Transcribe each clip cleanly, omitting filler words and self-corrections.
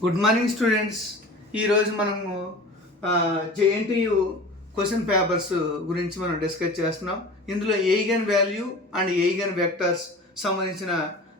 Good morning students. ఈరోజు మనము JNTU question papers గురించి మనం డిస్కస్ చేస్తున్నాం. ఇందులో eigen value and eigen vectors సంబంధించిన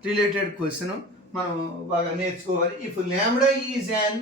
రిలేటెడ్ క్వశ్చన్ మనం బాగా నేర్చుకోవాలి. If lambda is an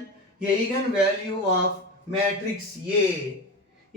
eigen value of matrix A,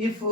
if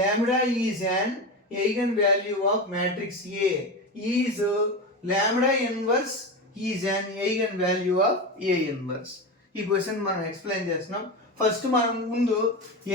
lambda is an eigen value of matrix A is lambda inverse is an eigen value of A inverse. ఈ question మనం explain చేస్తున్నాం. First మనం ముందు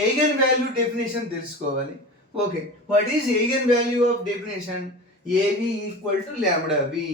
eigen value definition తెలుసుకోవాలి. Okay, what is eigen value of definition? AV equal to lambda V.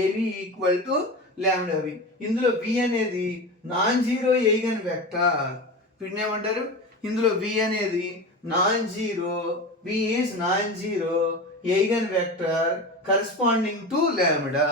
AV equal to lambda వి. ఇందులో V అనేది non zero eigen vector. వీటిని ఏమంటారు? ఇందులో వి అనేది non zero, V is non zero eigen vector corresponding to lambda.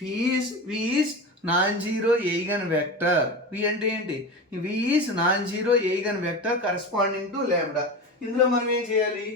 V is non zero eigen vector. V అంటే ఏంటి? V is non zero eigen vector corresponding to lambda. ఇందులో మనం ఏం చేయాలి?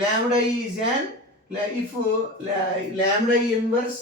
Lambda is an if lambda inverse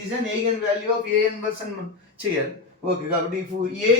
is an eigen value of A inverse అని మనం చేయాలి. Okay, కాబట్టి if A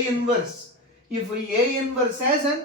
inverse as an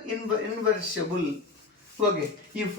invertible. Okay, if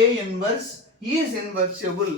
A inverse is invertible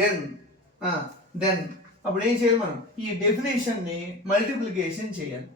then అప్పుడు ఏం చేయాలి? మనం ఈ డెఫినేషన్ని మల్టిప్లికేషన్ చేయాలి.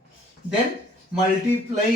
Then multiply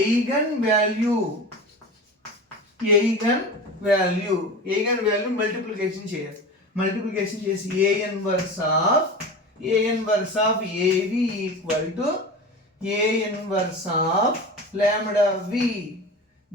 eigen value multiplication చేయాలి. మల్టిప్లికేషన్ చేసి A inverse of A v equal to A inverse of lambda v.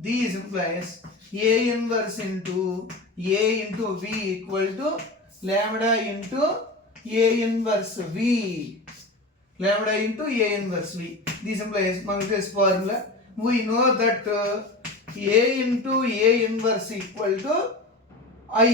These implies A inverse into V equal to lambda into A inverse V. Lambda into A inverse V. This implies this formula. We know that A into A inverse equal to I.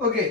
Okay.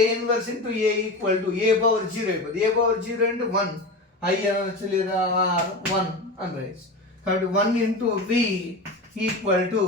A inverse into A equal to A power 0. A power 0 into 1. I actually are 1 and right. కాబట్టి 1 into V equal to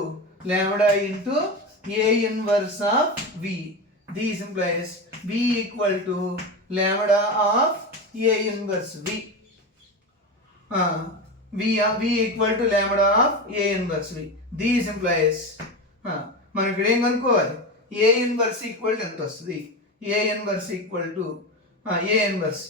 lambda into A inverse of V. This implies V equal to lambda of A inverse V. V equal to lambda of A inverse V. This implies మనం ఇక్కడ ఏం కనుక్కోవాలి? A inverse equal to ఎంత వస్తుంది? A inverse equal to A inverse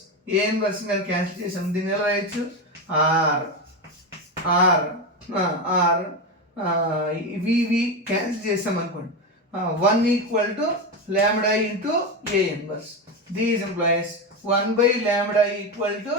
నేను cancel చేసాం. దీన్ని ఎలా రాయొచ్చు? వి క్యాన్సిల్ చేస్తాం అనుకోండి. 1 equal to lambda into A inverse. This implies 1 by lambda equal to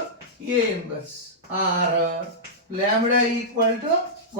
A inverse or lambda equal to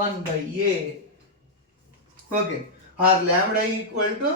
1 by A. Okay, or lambda equal to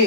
A.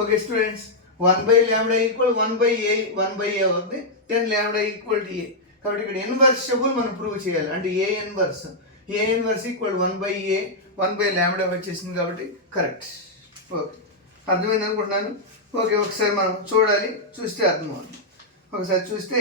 Okay students, 1 by lambda equal 1 by A అవుతుంది. 10 lambda equal to ఏ. కాబట్టి ఇక్కడ ఇన్వర్సిబుల్ మనం prove చేయాలి. అంటే ఏ inverse equal 1 by A, 1 by lambda వచ్చేసింది కాబట్టి correct. Okay, అర్థమైంది అనుకుంటున్నాను. ఓకే, ఒకసారి మనం చూడాలి, చూస్తే అర్థమవుతుంది. ఒకసారి చూస్తే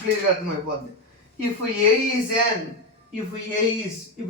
క్లియర్గా అర్థమైపోతుంది. ఇప్పుడు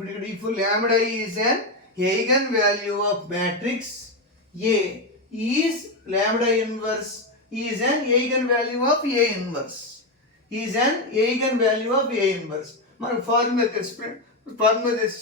ఇక్కడ if lambda is an eigen value of matrix A is lambda inverse is an eigenvalue of A inverse. మనకు ఫార్ములా తెలుసు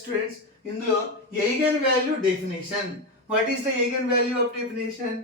స్టూడెంట్స్. ఇందులో eigen value definition. What is the eigen value of definition?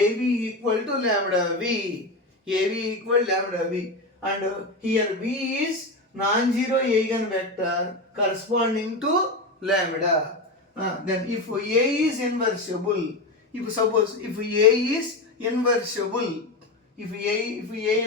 AV equal to lambda V. And here V is non-zero eigenvector corresponding to lambda. Then if A is inversible, if A is inversible, if A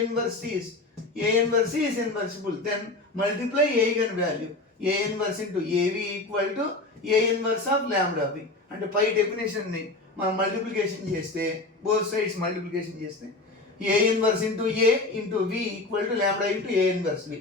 inverse is inversible, then multiply eigenvalue. A inverse into AV equal to A inverse of lambda V. అంటే పై definition ని మనం multiplication చేస్తే, both sides multiplication చేస్తే A inverse into A into V equal to lambda into A inverse V.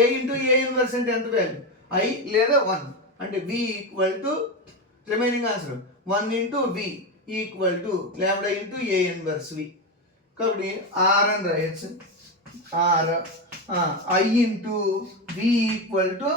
A into A inverse అంటే ఎంత value? I లేదా 1. అంటే V equal to remaining answer 1 into V equal to lambda into A inverse V. కాబట్టి or అని రాయొచ్చు. Or I into V equal to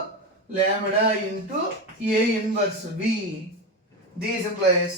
lambda into A inverse V. This implies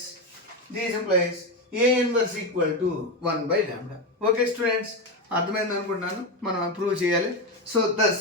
A inverse equal to 1 by lambda. Okay students, అర్థమైంది అనుకుంటున్నాను. మనం prove చేయాలి. So thus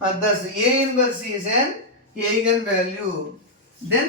A inverse is an eigenvalue. Then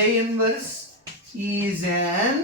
A inverse is an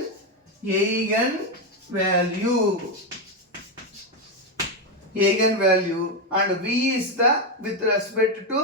eigenvalue and V is the with respect to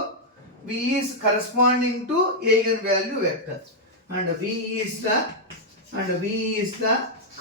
V is corresponding to eigenvalue vector and V is the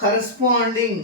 corresponding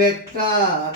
vector.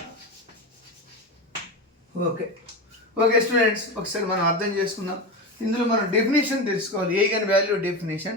Okay students, ఒకసారి మనం అర్థం చేసుకుందాం. ఇందులో మనం definition తెలుసుకోవాలి. eigen value definition,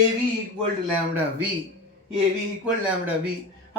AV equal to lambda V,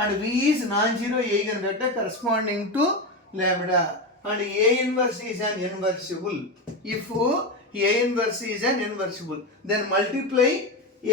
and V is non-zero eigen vector corresponding to lambda, and A inverse is an inversible. If A inverse is an inversible, then multiply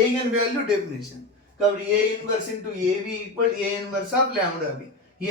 eigen value definition. కాబట్టి A inverse into AV equal to A inverse of lambda V.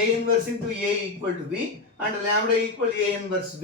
A inverse into A equal to V and lambda equal to A inverse V.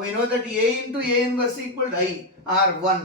We know that A into A inverse equal to I or 1.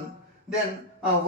Then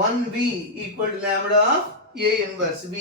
1V equal to lambda of A inverse V.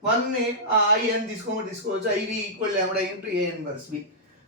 1 I అని తీసుకోవచ్చు. IV equal to lambda into A inverse V.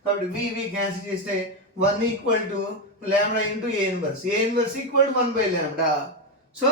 కాబట్టి V cancel చేస్తే 1 equal to lambda into A inverse. A inverse equal to 1 by lambda. So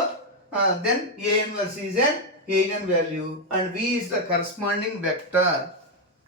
then A inverse is an eigenvalue and V is the corresponding vector.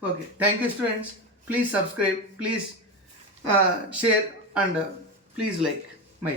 Okay, thank you students. Please subscribe, please share and please like my